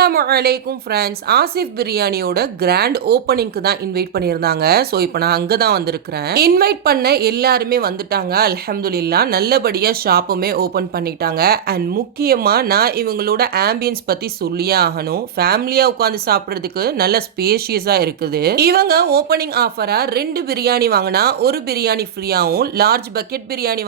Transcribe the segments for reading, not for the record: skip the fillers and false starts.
அஸ்ஸலாமு அலைக்கும் ஃப்ரெண்ட்ஸ். ஆசிஃப் பிரியாணியோட கிராண்ட் ஓப்பனிங்க்கு தான் இன்வைட் பண்ணியிருந்தாங்க. ஸோ இப்போ நான் அங்கே தான் வந்திருக்கிறேன். இன்வைட் பண்ண எல்லாருமே வந்துட்டாங்க. அல்ஹம்துலில்லாஹ் நல்லபடியாக ஷாப்புமே ஓப்பன் பண்ணிட்டாங்க. அண்ட் முக்கியமாக நான் இவங்களோட ஆம்பியன்ஸ் பற்றி சொல்லியே ஆகணும். ஃபேமிலியாக உட்காந்து சாப்பிட்றதுக்கு நல்ல ஸ்பேஷியஸாக இருக்குது. இவங்க ஓப்பனிங் ஆஃபராக 2 பிரியாணி வாங்கினா 1 பிரியாணி ஃப்ரீயாகவும், லார்ஜ் பக்கெட் பிரியாணி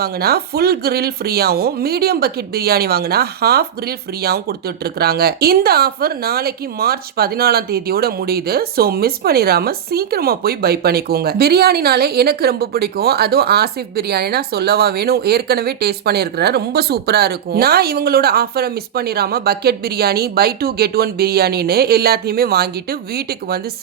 வாங்கினா ஃபுல் கிரில் ஃப்ரீயாகவும், மீடியம் பக்கெட் பிரியாணி வாங்கினா ஹாஃப் கிரில் ஃப்ரீயாகவும் கொடுத்துட்டு இருக்கிறாங்க. இந்த ஆஃபர் நாளைக்கு மார்ச் 14ஆம் தேதியோட முடியுது. ஸோ மிஸ் பண்ணிடாம சீக்கிரமா போய் பை பண்ணிக்கோங்க. பிரியாணினாலே எனக்கு ரொம்ப பிடிக்கும். அதுவும் ஆசிஃப் பிரியாணினா சொல்லவா வேணும். ஏற்கனவே டேஸ்ட் பண்ணியிருக்கிறேன். ரொம்ப சூப்பரா இருக்கும். நான் இவங்களோட ஆஃபரை மிஸ் பண்ணிடாம பக்கெட் பிரியாணி, பை 2 get 1 பிரியாணின்னு எல்லாத்தையுமே வாங்கிட்டு வீட்டுக்கு வந்து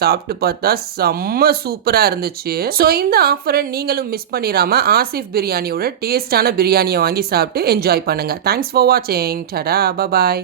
சாப்பிட்டு பார்த்தா செம்ம சூப்பரா இருந்துச்சு. ஸோ இந்த ஆஃபரை நீங்களும் மிஸ் பண்ணிடாம ஆசிஃப் பிரியாணியோட டேஸ்டான பிரியாணியை வாங்கி சாப்பிட்டு என்ஜாய் பண்ணுங்க. தேங்க்ஸ் ஃபார் வாட்சிங். டடா, பாய்.